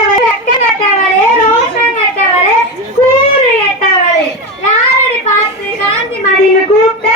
கட்டவளே ரோஷன் கட்டவளே கூறு கட்டவளே யாரடி பார்த்து காந்தி மதினு கூப்பிட்ட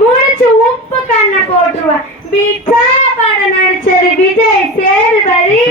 முடிச்சு உப்பு கண்ணை போட்டுருவா பிச்சா படம் நடிச்சது விஜய் சேதுபதி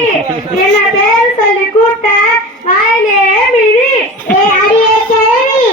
என்ன பேர் சொல்லி கூப்பிட்ட வாயிலே மிதி அடியே கேள்வி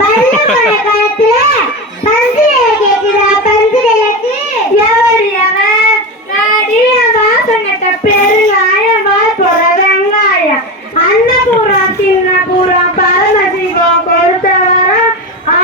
பல்லு கொலை காலத்துல பஞ்சுடைய கேக்குதா பஞ்சுடையக்கு எவடி அவன் நாடிய வாசம் கட்ட பெருங்காயம் வாய்ப்போட வெங்காயம் அன்னபூரம் சின்னபூரம் பரமசிவம் கொடுத்த வரம்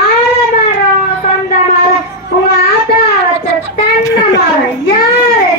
ஆலமரம் சொந்த மரம் உங்க ஆத்தா வச்ச தென்னை மரம் யாரு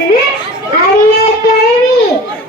அரிய கேள்வி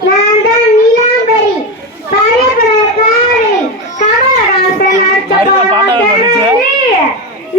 நான் தான் நீலாம்பரி பரபரக்காரி கமலஹாசன்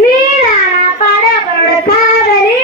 நீரானா பரபரோட காதலி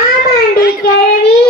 ஆமாண்டி கேள்வி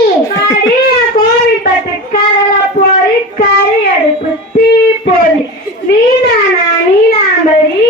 கோவில் பட்டு கடல போரி கறி அடுப்பு தீ போரி நீதானா நீலாம்பரி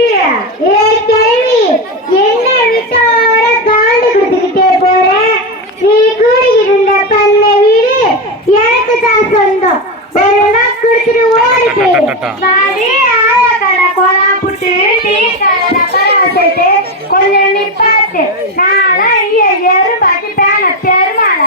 ஏ கேள்வி என்ன விட்டோட காண்டு கொடுத்துக்கிட்டே போற நீ கூடியிருந்த பண்ண வீடு எனக்கு தான் சொந்தம் ஒரு நாள் கொடுத்துட்டு ஓடி போயிடு ஆய கடை கொலா புட்டு டீ கடை பரவசத்து கொஞ்சம் நிப்பாட்டு நான்லாம் எருபாட்டி பேன பெருமாள்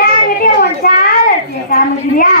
என்கிட்ட உன் சாலத்தை காமிக்கிறியா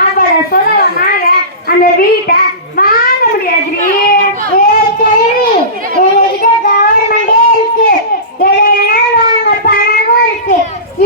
அவளை சொல்லவமாக அந்த வீட்டை வாங்க முடியாது கவர்மெண்டே இருக்கு வாங்க பணமும் இருக்கு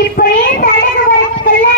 இப்படி தடுக்க வரதுக்குள்ள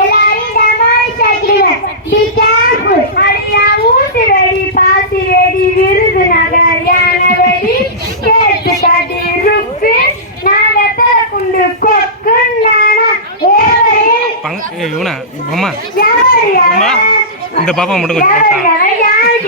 எல்லாரையும் டமாலிஷ் ஆக்கிடுவேன் பி கேர்ஃபுல் அடியா ஊசி வெடி பாசி வெடி விருதுநகர் யானை வெடி கேட்டு காட்டி ருப்பு நாகத்தை குண்டு கொக்கு நானா இந்த பாப்பா மட்டும்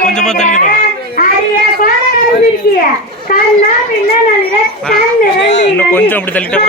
கொஞ்சம் கொஞ்சம் அப்படி தள்ளிட்டா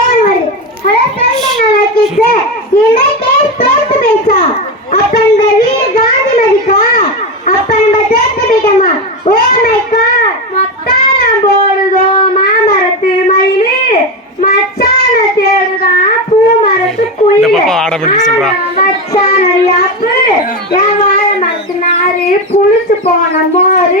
புளிச்சு போன மோரு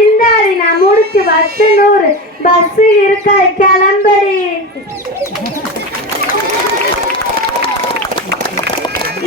இந்தாடி நான் முடிச்சு வச்சு 100 பஸ் இருக்கா கிளம்படி.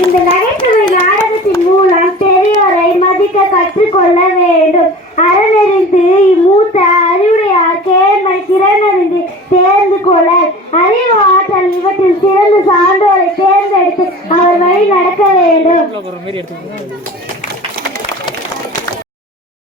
இந்த நகைச்சுவை நாடகத்தின் மூலம் பெரியோரை மதிக்க கற்றுக்கொள்ள வேண்டும். அறநெறிந்து மூத்த அறிவுடையார் கேள்மை திறனறிந்து தேர்ந்து கொள்ள அறிவு ஆற்றல் இவற்றில் சிறந்த சான்றோரை தேர்ந்தெடுத்து அவர் வழி நடக்க வேண்டும்.